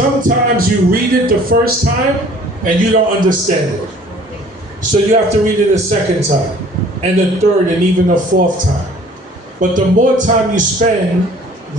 Sometimes you read it the first time and you don't understand it. So you have to read it a second time, and the third, and even the fourth time. But the more time you spend,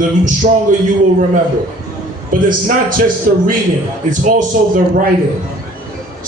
the stronger you will remember. But it's not just the reading, it's also the writing.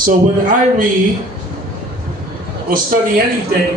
So when I read or study anything,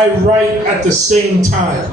I write at the same time.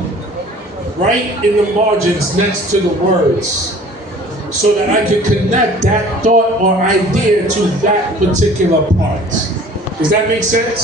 Write in the margins next to the words so that I can connect that thought or idea to that particular part. Does that make sense?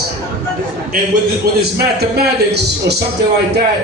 And when it's mathematics or something like that,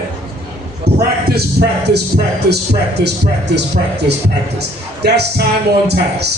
practice. That's time on task.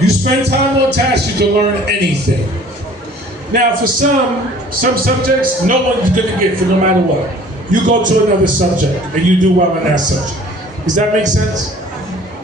You spend time on task, you can learn anything. Now, for some subjects, no one's going to get for no matter what. You go to another subject and you do well in that subject. Does that make sense?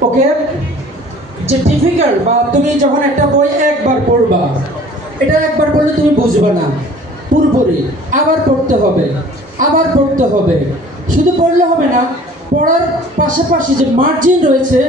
Okay. যে difficult বা তুমি যখন একটা বই একবার পড়বা, এটা একবার পড়লে তুমি বুঝবে না পুরোপুরি, আবার পড়তে হবে। শুধু পড়লে হবে না, পড়ার পাশাপাশি যে মার্জিন রয়েছে,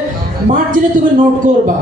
মার্জিনে তুমি নোট করবা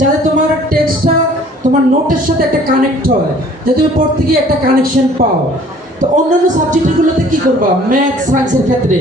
যাতে তোমার টেক্সটটা তোমার নোটের সাথে একটা কানেক্ট হয়, যাতে তুমি পড়তে গিয়ে একটা কানেকশন পাও। তো অন্যান্য সাবজেক্টগুলোতে কি করবা, ম্যাথ সায়েন্সের ক্ষেত্রে,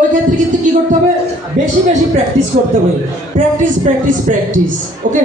ওই ক্ষেত্রে কিন্তু কি করতে হবে, বেশি বেশি প্র্যাকটিস করতে হবে, practice practice practice. Okay,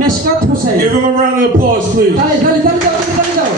Mishkat Hossain, Give him a round of applause, please. তালি তালি তালি দাও, তালি দাও।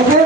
ওকে,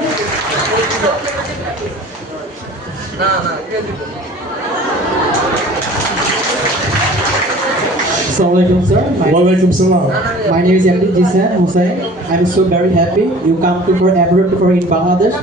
Assalamualaikum sir. Walaikum salam. My name is MD Jisan Hussain. I'm so very happy you come to for abroad for in Bangladesh,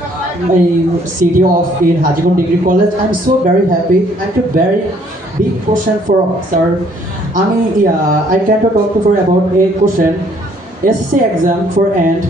in city of in Hajikon Degree College. I'm so very happy. I have a very big question for sir. I can talk to for about a question. SSC exam for end,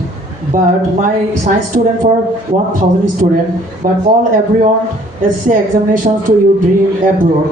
but my science student for 1,000 student, but all everyone SSC examinations to you dream abroad.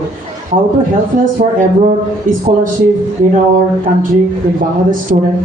How to help us for abroad scholarship in our country in Bangladesh student?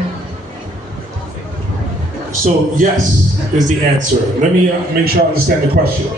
So yes is the answer. Let me make sure I understand the question.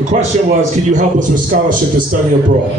The question was, can you help us with scholarship to study abroad?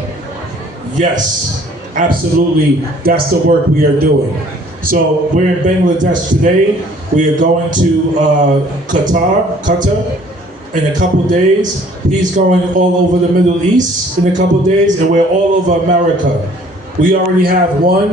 Yes, absolutely. That's the work we are doing. So we're in Bangladesh today. We are going to Qatar in a couple days. He's going all over the Middle East in a couple days, and we're all over America. We already have one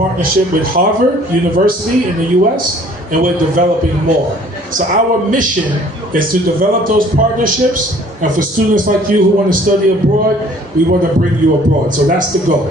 partnership with Harvard University in the US, and we're developing more. So our mission is to develop those partnerships, and for students like you who want to study abroad, we want to bring you abroad. So that's the goal.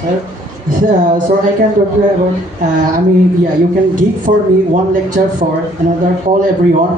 Sir, so I can talk to you about, you can give for me one lecture for another all everyone.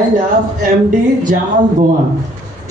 I love MD Jamal Bowman.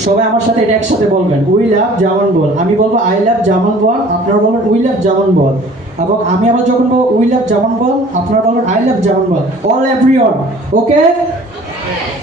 সবাই আমার সাথে এটা একসাথে বলবেন, we love জামান বল। আমি বলবো I love জামান বল, আপনারা বলবেন উই লাভ জামান বল। এবং আমি আবার যখন বলবো উই লাভ জামান বল, আপনারা বলবেন I love Zaman ball. All everyone okay,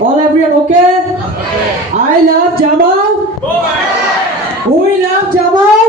all everyone okay. I love Jamal, we love Jamal.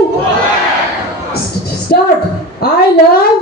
Start. I love,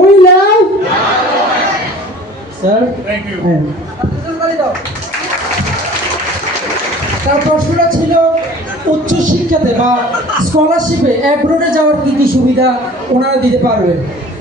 we love. Sir Thank you. তার প্রশ্নটা ছিল উচ্চশিক্ষাতে বা স্কলারশিপে অ্যাব্রোডে যাওয়ার কি কি সুবিধা ওনারা দিতে পারবে।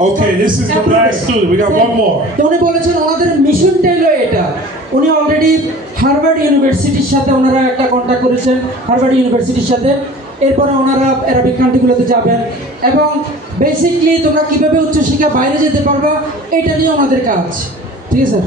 Okay, this is the last student. We got one more. তো উনি বলেছেন ওনাদের মিশনটা হলো এটা। উনি অলরেডি হার্ভার্ড ইউনিভার্সিটির সাথে ওনারা একটা কন্ট্যাক্ট করেছেন, হার্ভার্ড ইউনিভার্সিটির সাথে। এরপরে ওনারা অ্যারাবিক কান্ট্রিগুলোতে যাবেন, এবং বেসিকলি তোমরা কীভাবে উচ্চশিক্ষা বাইরে যেতে পারবা এটা নিয়ে ওনাদের কাজ। ঠিক আছে।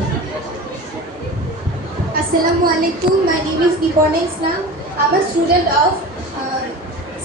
Assalamu alaikum. My name is Deepona Islam. I'm a student of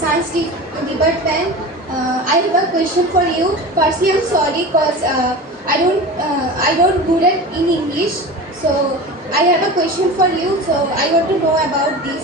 Science Department. I have a question for you. Firstly, I'm sorry because I don't good at in English. So I have a question for you. So I want to know about this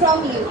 from you.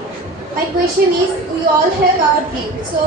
My question is: we all have our dreams. So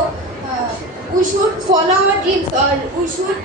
we should follow our dreams, or we should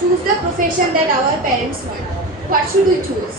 choose the profession that our parents want. What should we choose?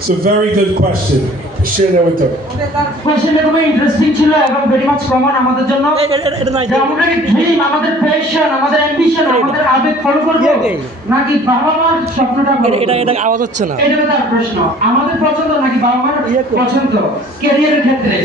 It's a very good question. Share that with them. কোশ্চেনটা খুবই interesting ছিল এবং very much common আমাদের জন্য। যে আমরা কি dream, আমাদের প্যাশন, আমাদের অ্যাম্বিশন, আমাদের আবেগ ফলো করব, নাকি বাবা মার স্বপ্নটা ফলো করব? এটা আওয়াজ হচ্ছে না। এটা তার প্রশ্ন। আমাদের পছন্দ নাকি বাবা মার পছন্দ ক্যারিয়ারের ক্ষেত্রে?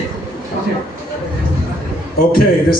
Okay, this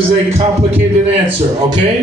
is a complicated answer, okay?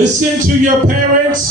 Listen to your parents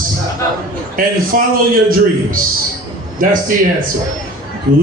and follow your dreams. That's the answer.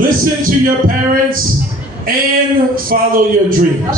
Listen to your parents and follow your dreams.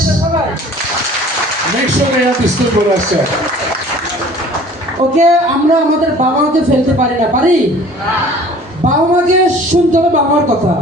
Make sure they understood what I said. ওকে, আমরা আমাদের বাবা মাকে ফেলতে পারি না, পারি? বাবা মাকে শুনতে হবে বাবা মার কথা,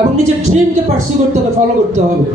এবং নিজের ড্রিমকে পার্সিউ করতে হবে, ফলো করতে হবে।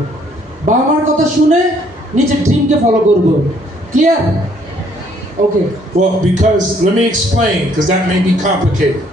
বাবা মার কথা শুনে নিজের ড্রিমকে ফলো করব। Clear? Okay. Well, because let me explain, because that may be complicated.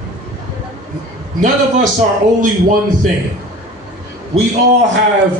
None of us are only one thing. We all have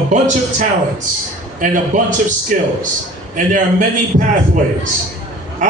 a bunch of talents and a bunch of skills, and there are many pathways.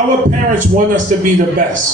Our parents want us to be the best,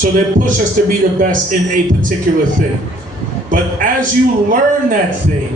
so they push us to be the best in a particular thing. But as you learn that thing,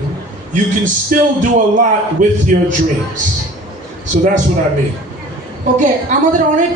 you can still do a lot with your dreams. So that's what I mean. ওকে, আমাদের অনেক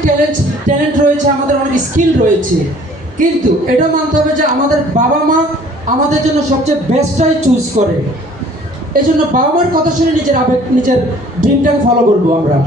talent রয়েছে, আমাদের অনেক skill রয়েছে, কিন্তু এটা মানতে হবে যে আমাদের বাবা মা আমাদের জন্য সবচেয়ে বেস্টটাই চুজ করে। এই জন্য বাবা মার কথা শুনে নিজের আবেগ, নিজের ড্রিমটাকে ফলো করবো আমরা।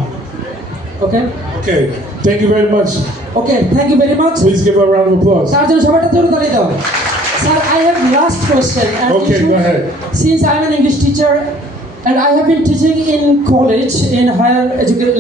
Okay. Okay, thank you very much. Okay, thank you very much. Please give her a round of applause. তার জন্য সবাইটা জোরে তালি দাও। Sir, I have last question. And Okay, go ahead. Since I'm an English teacher and I have been teaching in college in higher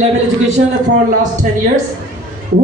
level education for last 10 years,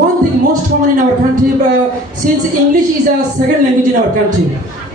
one thing most common in our country, since English is a second language in our country,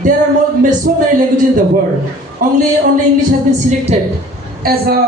there are so many languages in the world. Only English has been selected as a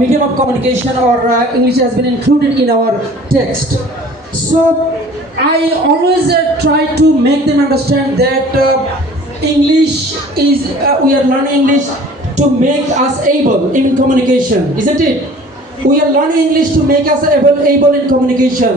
medium of communication, or English has been included in our text. So I always try to make them understand that English is, we are learning English to make us able in communication, isn't it? We are learning English to make us able in communication,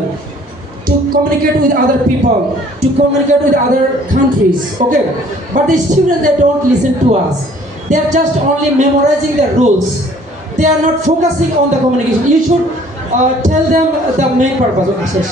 to communicate with other people, to communicate with other countries, okay? But the students, they don't listen to us. They are just only memorizing the rules. They are not focusing on the communication. You should tell them the main purpose of this.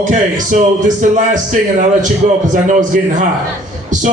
Okay, so this is the last thing, and I'll let you go because I know it's getting hot. So,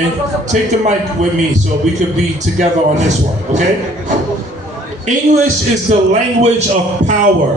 and take the mic with me so we could be together on this one, okay? English is the language of power.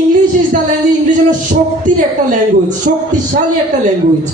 English is the language. English is শক্তির একটা language, শক্তিশালী একটা language,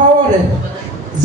power.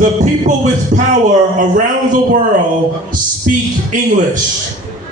The people with power around the world speak English.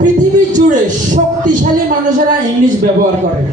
পৃথিবী জুড়ে শক্তিশালী মানুষেরা English ব্যবহার করে।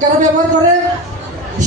কারা ব্যবহার করে?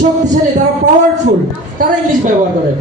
শক্তিশালী, তারা পাওয়ারফুল, তারা ইংলিশ ব্যবহার করে।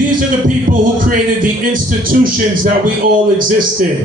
These are the people who created the institutions that we all exist in.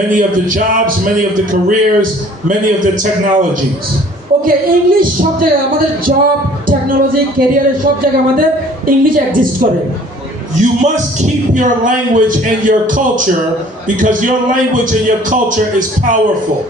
Many of the jobs, many of the careers, many of the technologies. Okay, English সব জায়গায় আমাদের জব, টেকনোলজি, ক্যারিয়ারের সব জায়গায় আমাদের ইংলিশ এক্সিস্ট করে। You must keep your language and your culture because your language and your culture is powerful.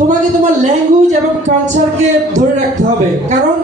তোমাকে তোমার ল্যাঙ্গুয়েজ এবং কালচারকে ধরে রাখতে হবে, কারণ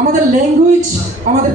আমাদের ল্যাঙ্গুয়েজ, আমাদের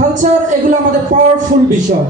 কালচার এগুলো আমাদের পাওয়ারফুল বিষয়।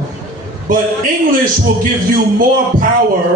But English will give you more power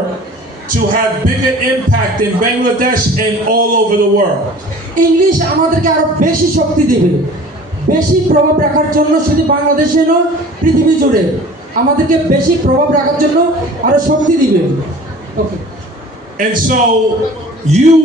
to have bigger impact in Bangladesh and all over the world. English আমাদেরকে আরো বেশি শক্তি দিবে, বেশি প্রভাব রাখার জন্য, শুধু বাংলাদেশে নয় পৃথিবী জুড়ে আমাদেরকে বেশি প্রভাব রাখার জন্য আরো শক্তি দিবে। ওকে। And so you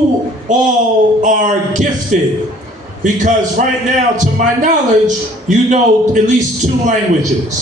all are gifted because right now, to my knowledge, you know at least 2 languages.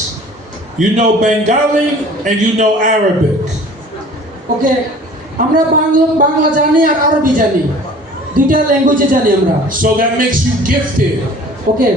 You know Bengali and you know Arabic. ওকে, আমরা বাংলা জানি আর আরবি জানি, দুইটা ল্যাঙ্গুয়েজে জানি আমরা। So that makes you gifted. Okay,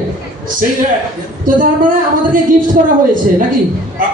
Say that. তো তার মানে আমাদেরকে গিফট করা হয়েছে নাকি?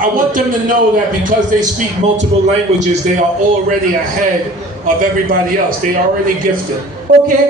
I want them to know that because they speak multiple languages, they are already ahead of everybody else. They are already gifted. ওকে,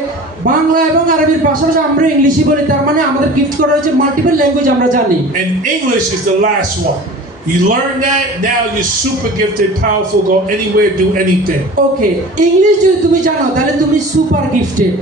বাংলা এবং আরবির পাশাপাশি আমরা ইংলিশই বলি, তার মানে আমাদের গিফট করা হয়েছে মাল্টিপল ল্যাঙ্গুয়েজ আমরা জানি। And English is the last one. You learn that, now you're super gifted, powerful, go anywhere, do anything. Okay, English যদি তুমি জানো তাহলে তুমি সুপার গিফটেড,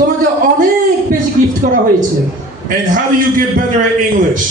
তোমাকে অনেক বেশি গিফট করা হয়েছে। And how do you get better at English?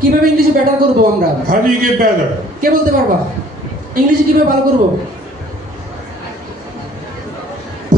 কিভাবে ইংলিশে বেটার করব আমরা? How do you get better? কে বলতে পারবা ইংলিশে কিভাবে ভালো করব?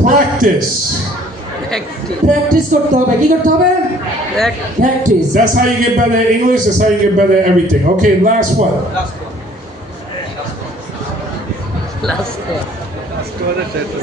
Practice. প্র্যাকটিস করতে হবে। কি করতে হবে? Practice. That's how you get better at English. That's how you get better at everything. Okay, last one.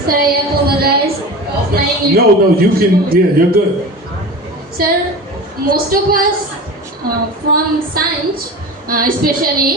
Sir, I apologize. My English. No, you can, yeah, you're good. Sir, most of us from science, especially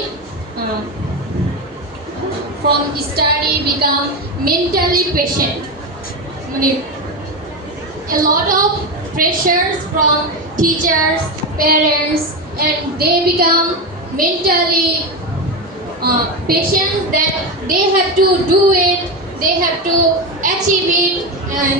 from study, become mentally patient. A lot of pressures from teachers, parents, and they become mentally patient that they have to do it, they have to achieve it, and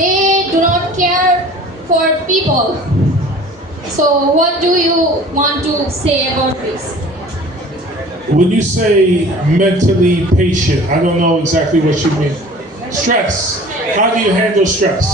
they do not care for people. So what do you want to say about this? When you say mentally patient, I don't know exactly what you mean. Stress. How do you handle stress?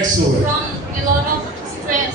Excellent. From a lot of stress.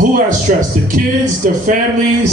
Who has stress? The kids, the families,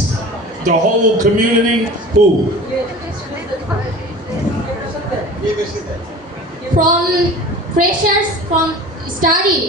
the whole community? Who? From pressures from study,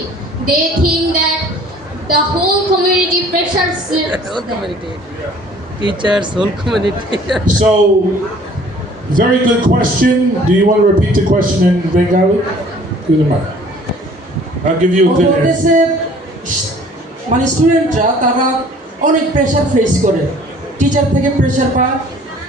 they think that the whole community pressures. Whole community. Teachers, whole community. So, Very good question. Do you want to repeat the question in Bengali? Good enough. I'll give you a good answer. বলতেছে মানে স্টুডেন্টরা তারা অনেক pressure face করে, teacher থেকে pressure পায়,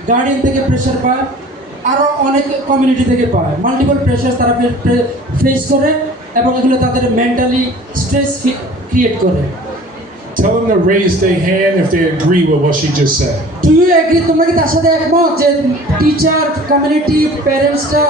guardian থেকে pressure পায়, আরও অনেক কমিউনিটি থেকে পায়। মাল্টিপল প্রেশার তারা ফেস করে এবং এগুলো তাদের মেন্টালি স্ট্রেস ক্রিয়েট করে। Tell them to raise their hand if they agree with what she just said. Do you agree? তোমরা কি তার সাথে একমত যে টিচার, কমিউনিটি, প্যারেন্টসরা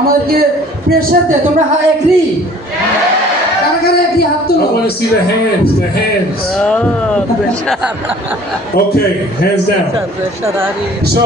আমাদেরকে প্রেশার দেয়? তোমরা এগ্রি? কারা কারা এগ্রি হাত I তোলো? want to see the hands. The hands. Okay, hands down. So,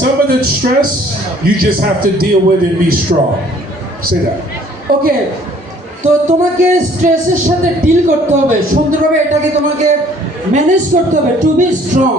some of the stress you just have to deal with and be strong. Say that. ওকে, তো তোমাকে স্ট্রেসের সাথে ডিল করতে হবে, সুন্দরভাবে এটাকে তোমাকে ম্যানেজ করতে হবে। টু বি স্ট্রং,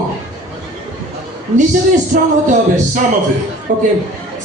নিজেকে স্ট্রং হতে হবে। Some of it. Okay,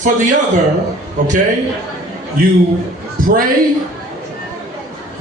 For the other, okay, you pray,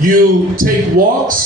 you take walks,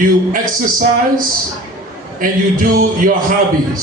you exercise, and you do your hobbies.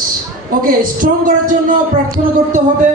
Okay, strong করার জন্য প্রার্থনা করতে হবে,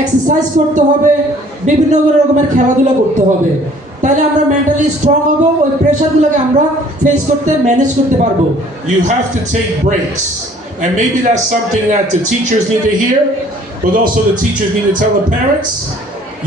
এক্সারসাইজ করতে হবে, বিভিন্ন রকমের খেলাধুলা করতে হবে। তাহলে আমরা মেন্টালি স্ট্রং হব, ওই প্রেশারগুলোকে আমরা ফেস করতে, ম্যানেজ করতে পারবো। You have to take breaks. And maybe that's something that the teachers need to hear, but also the teachers need to tell the parents.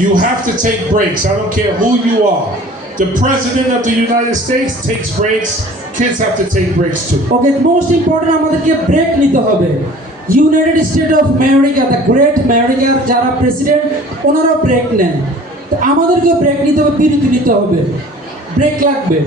You have to take breaks. I don't care who you are. The President of the United States takes breaks. Kids have to take breaks too. Okay, most important আমাদেরকে break নিতে হবে। United state of America, the great আমেরিকার যারা president, ওনারাও break নেন। তো আমাদেরকেও break নিতে হবে, বিরতি নিতে হবে, ব্রেক লাগবে।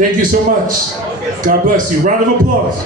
Thank you so much. God bless you. Round of applause.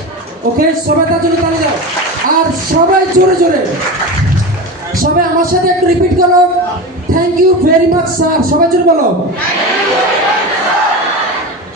ওকে, সবাই তার জন্য তালি দাও। আর সবাই জোরে জোরে, সবাই আমার সাথে একটু রিপিট করো, thank you very much sir. সবাই জোরে বলো।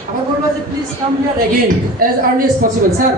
আবার বলবো যে please come here again as early as possible. Sir,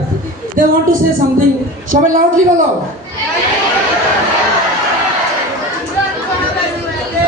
they want to say something. সবাই লাউডলি বলো,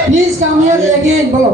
প্লিজ কাম হিয়ার অ্যাগেন বলো।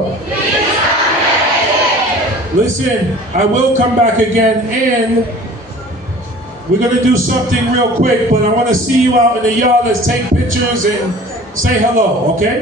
Listen, I will come back again, and we're going to do something real quick, but I want to see you out in the yard. Let's take pictures and say hello, okay?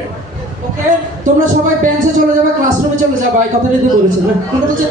ওকে, তোমরা সবাই বেঞ্চে চলে যাবে, ক্লাসরুমে চলে যাবে। এই কথাটা তো বলেছেন না? কোনটা বলছে?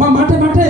মাঠে মাঠে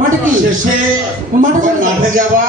মাঠে কি শেষে মাঠে যাবা,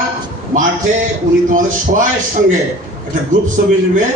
মাঠে উনি তোমাদের সবাই সঙ্গে একটা গ্রুপ ছবি নেবে।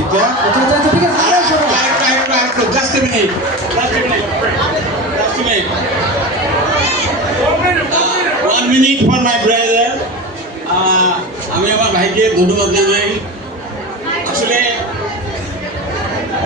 এটা আচ্ছা আচ্ছা আচ্ছা, ঠিক আছে। Just a minute, one minute for my brother. আমি আমার ভাইকে ধন্যবাদ জানাই। আসলে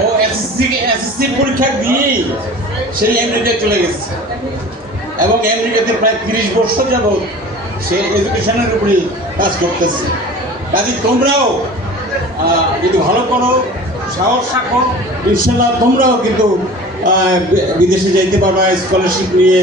ও এসএসসি পরীক্ষা দিয়ে সেই আমেরিকায় চলে গেছে এবং আমেরিকাতে প্রায় 30 বছর যাবৎ সে এডুকেশনের উপরে কাজ করতেছে। কাজে তোমরাও যদি ভালো করো, সাহস রাখো, ইনশাল্লাহ তোমরাও কিন্তু বিদেশে যাইতে পারবা স্কলারশিপ নিয়ে।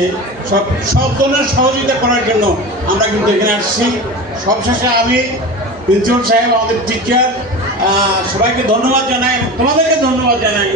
সব ধরনের সহযোগিতা করার জন্য আমরা কিন্তু এখানে আসছি। সবশেষে আমি প্রিন্সিপাল সাহেব, আমাদের টিচার, সবাইকে ধন্যবাদ জানাই এবং তোমাদেরকে ধন্যবাদ জানাই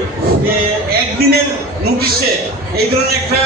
যে একদিনের নোটিশে এই ধরনের একটা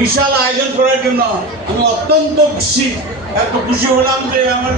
বিশাল আয়োজন করার জন্য আমি অত্যন্ত খুশি। এত খুশি হলাম যে আমার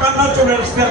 কান্না চলে আসছে।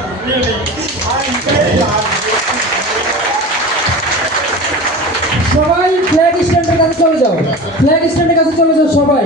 সবাই ফ্ল্যাগ স্ট্যান্ডের কাছে চলে যাও, ফ্ল্যাগ স্ট্যান্ডের কাছে চলে যাও সবাই।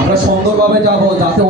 আমরা সুন্দরভাবে যাবো যাতে